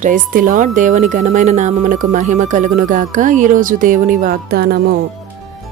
Praise the lord. దేవుని ఘనమైన నామమునకు మహిమ కలుగును గాక. ఈరోజు దేవుని వాగ్దానము,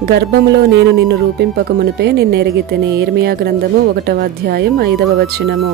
గర్భములో నేను నిన్ను రూపింపక మునిపే నిన్నెరిగితిని. ఇర్మియా గ్రంథము 1వ అధ్యాయం 5వ వచనము.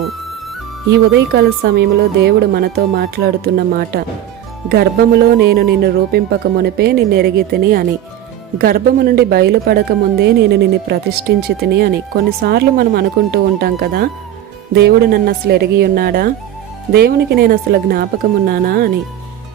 ఈ ఉదయకాల సమయంలో దేవుడు మనతో మాట్లాడుతున్న మాట, గర్భములో నేను నిన్ను రూపింపక మునిపే నిన్నెరిగితిని అని. గర్భము నుండి బయలుపడక ముందే నేను నిన్ను ప్రతిష్ఠించి తిని అని. కొన్నిసార్లు మనం అనుకుంటూ ఉంటాం కదా, దేవుడు నన్ను అసలు ఎరిగి ఉన్నాడా, దేవునికి నేను అసలు జ్ఞాపకం ఉన్నానా అని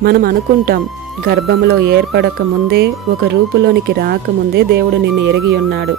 మనం అనుకుంటాం. గర్భంలో ఏర్పడక ముందే, ఒక రూపులోనికి రాకముందే దేవుడు నిన్ను ఎరిగి ఉన్నాడు.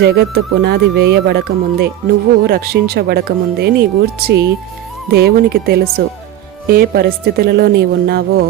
జగత్తు పునాది వేయబడక ముందే, నువ్వు రక్షించబడక ముందే నీ గూర్చి దేవునికి తెలుసు. ఏ పరిస్థితులలో నీవున్నావో,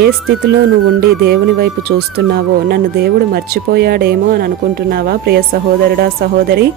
ఏ స్థితిలో నువ్వు ఉండి దేవుని వైపు చూస్తున్నావో, నన్ను దేవుడు మర్చిపోయాడేమో అని అనుకుంటున్నావా? ప్రియ సహోదరుడా, సహోదరి,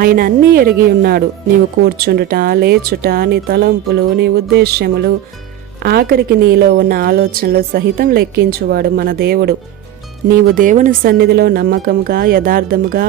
ఆయన అన్నీ ఎరిగి ఉన్నాడు. నీవు కూర్చుండుట, లేచుట, నీ తలంపులు, నీ ఉద్దేశ్యములు, ఆఖరికి నీలో ఉన్న ఆలోచనలు సహితం లెక్కించువాడు మన దేవుడు. నీవు దేవుని సన్నిధిలో నమ్మకముగా, యథార్థముగా,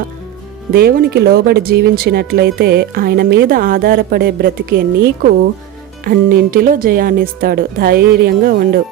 దేవునికి లోబడి జీవించినట్లయితే ఆయన మీద ఆధారపడే బ్రతికే నీకు అన్నింటిలో జయాన్నిస్తాడు. ధైర్యంగా ఉండు.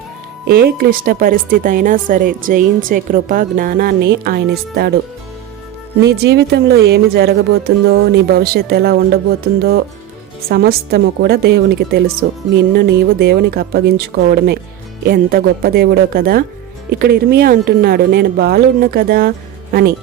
ఏ క్లిష్ట పరిస్థితి అయినా సరే జయించే కృపా జ్ఞానాన్ని ఆయన ఇస్తాడు. నీ జీవితంలో ఏమి జరగబోతుందో, నీ భవిష్యత్తు ఎలా ఉండబోతుందో సమస్తము కూడా దేవునికి తెలుసు. నిన్ను నీవు దేవునికి అప్పగించుకోవడమే. ఎంత గొప్ప దేవుడో కదా. ఇక్కడ ఇర్మియా అంటున్నాడు, నేను బాలుడును కదా అని.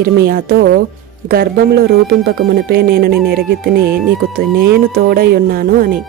ఇర్మియాతో గర్భంలో రూపింపక మునిపే నేను నిన్ను ఎరిగితిని, నీకు నేను తోడై ఉన్నాను అని.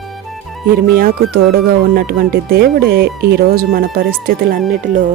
ఇర్మియాకు తోడుగా ఉన్నటువంటి దేవుడే ఈరోజు మన పరిస్థితులన్నిటిలో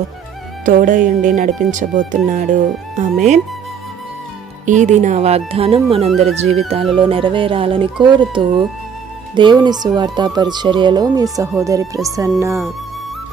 తోడై ఉండి నడిపించబోతున్నాడు. ఆమేన్. ఈ దిన వాగ్దానం మనందరి జీవితాలలో నెరవేరాలని కోరుతూ, దేవుని సువార్త పరిచర్యలో మీ సహోదరి Prasanna.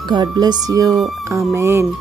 God bless you. Amen.